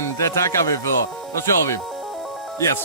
men det tackar vi för. Då kör vi. Yes.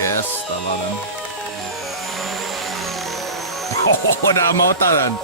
Yes, där var den. Där matar den.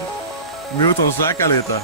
Motorn slackar lite.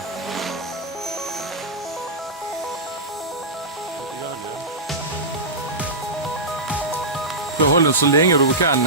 Så håll den så länge du kan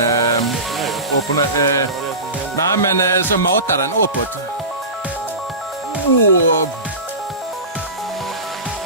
upp och ner. Nej, men så matar den uppåt.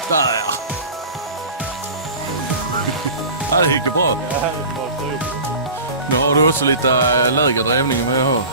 Där ja. Det gick bra. Nu har du också lite lägre drivning än vad jag har.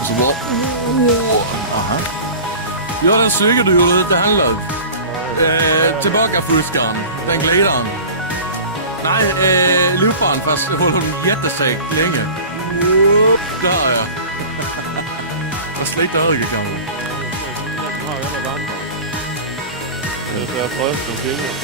Och så bara... Aha. Gör den snygga du gjorde lite handlög. Tillbaka fuskaren. Den glidaren. Nej, looparen fast håller den jättesegt länge. Där ja. Fast lite höger kanske. Det är frösna filmer.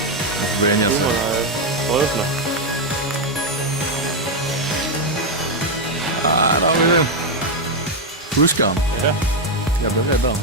Vänja sig. Domarna är frösna. Där har vi det. Fuskaren. Ja. Jag blev rädd där.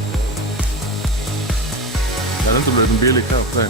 Det hade inte blivit en billig kvar för det.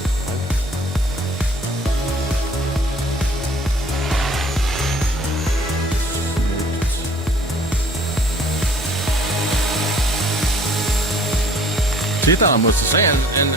Tittarna måste se en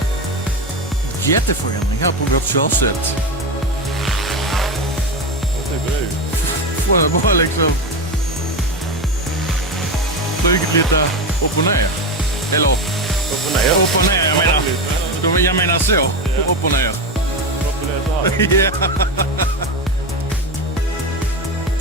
jätteförändring här på vårt körsätt. Vad tycker du? Från att bara liksom flugit lite upp och ner. Eller Upp och ner. upp och ner, jag menar så. Upp och ner. Upp och ner så här. Ja.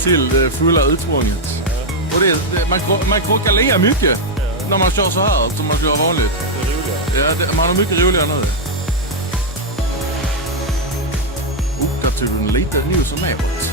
Till det fulla utsprånget. Och man krockar lika mycket när man kör så här som man kör vanligt. Det är roligare. Ja, man har mycket roligare nu. Där tog den lite nosen neråt.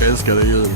Jag älskar det ljudet.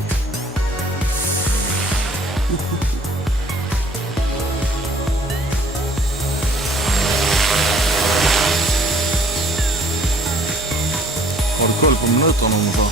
Har du koll på minuterna ungefär?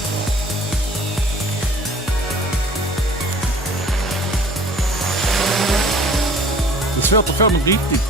Det är svårt att få den riktigt.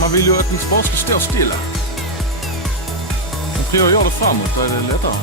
Man vill ju att den bara ska stå stilla. Om jag gör det framåt, då är det lättare.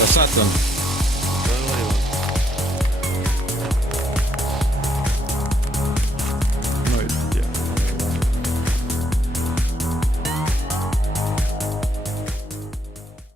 Där satt den.